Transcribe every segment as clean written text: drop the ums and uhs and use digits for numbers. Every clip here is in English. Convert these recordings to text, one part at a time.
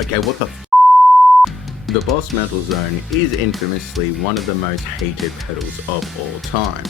Okay, what the The Boss Metalzone is infamously one of the most hated pedals of all time.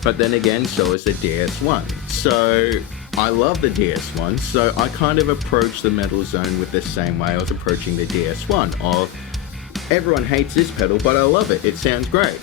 But then again, so is the DS1. So I love the DS1, so I kind of approached the Metalzone with the same way I was approaching the DS1 of, everyone hates this pedal, but I love it, it sounds great.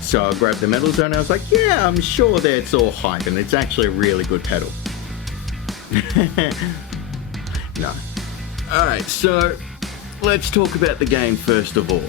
So I grabbed the Metalzone and I was like, yeah, I'm sure that it's all hype and it's actually a really good pedal. No. Alright, so let's talk about the game first of all.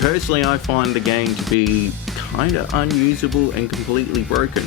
Personally, I find the game to be kinda unusable and completely broken.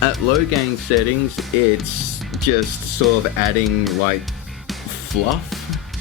At low gain settings, it's just sort of adding like fluff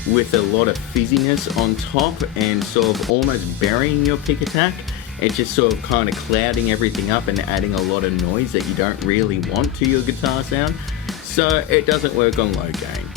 with a lot of fizziness on top and sort of almost burying your pick attack. It's just sort of kind of clouding everything up and adding a lot of noise that you don't really want to your guitar sound. So it doesn't work on low gain.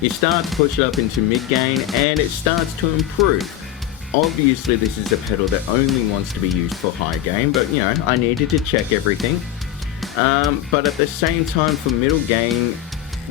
You start to push it up into mid gain and it starts to improve. Obviously this is a pedal that only wants to be used for high gain, but you know, I needed to check everything. But at the same time for middle gain,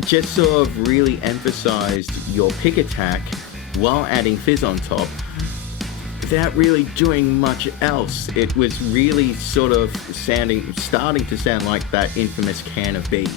just sort of really emphasized your pick attack while adding fizz on top without really doing much else. It was really sort of starting to sound like that infamous can of bees.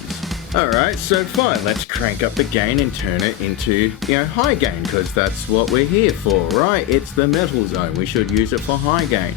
Alright, so fine, let's crank up the gain and turn it into, high gain, because that's what we're here for, right? It's the Metalzone, we should use it for high gain.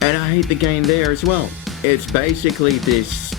And I hate the gain there as well. It's basically this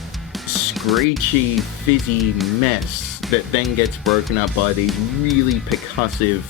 screechy, fizzy mess that then gets broken up by these really percussive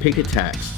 pick attacks.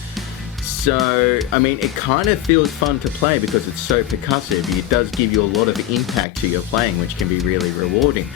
So, I mean, it kind of feels fun to play because it's so percussive. It does give you a lot of impact to your playing, which can be really rewarding.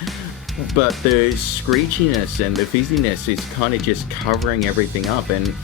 But the screechiness and the fizziness is kind of just covering everything up. And,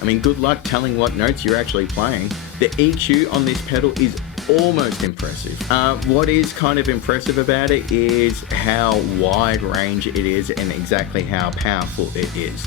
I mean, good luck telling what notes you're actually playing. The EQ on this pedal is almost impressive. What is kind of impressive about it is how wide range it is and exactly how powerful it is.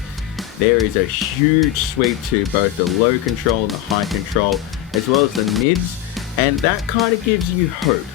There is a huge sweep to both the low control and the high control, as well as the mids, and that kind of gives you hope.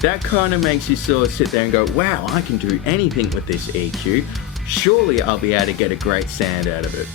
That kind of makes you sort of sit there and go, wow, I can do anything with this EQ. Surely I'll be able to get a great sound out of it.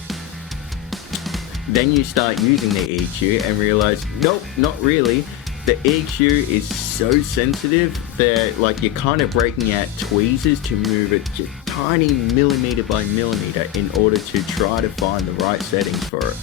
Then you start using the EQ and realize, nope, not really. The EQ is so sensitive that like you're kind of breaking out tweezers to move it just tiny millimeter by millimeter in order to try to find the right settings for it.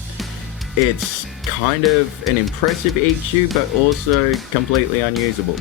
It's kind of an impressive EQ, but also completely unusable.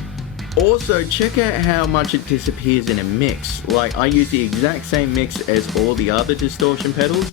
Also, check out how much it disappears in a mix. Like, I use the exact same mix as all the other distortion pedals,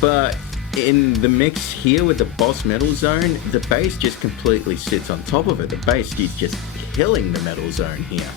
but in the mix here with the Boss Metalzone, the bass just completely sits on top of it. The bass is just killing the Metalzone here.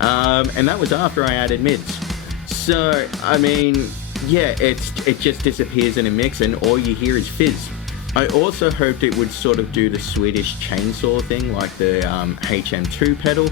And that was after I added mids. So, I mean, yeah, it just disappears in a mix and all you hear is fizz. I also hoped it would sort of do the Swedish chainsaw thing like the HM2 pedal.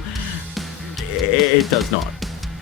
It does not.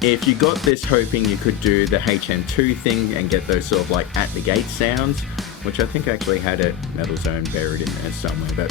If you got this hoping you could do the HM2 thing and get those sort of like at the gate sounds, which I think actually had a Metalzone buried in there somewhere,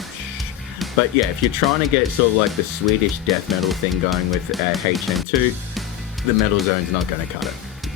but yeah, if you're trying to get sort of like the Swedish death metal thing going with HM2, the Metalzone's not going to cut it.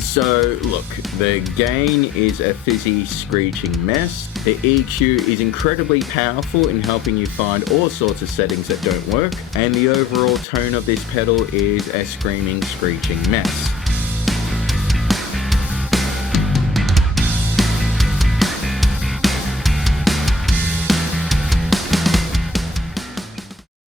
So look, the gain is a fizzy, screeching mess. The EQ is incredibly powerful in helping you find all sorts of settings that don't work, and the overall tone of this pedal is a screaming, screeching mess.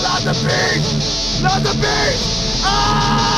Not the beast! Not the beast! Ah!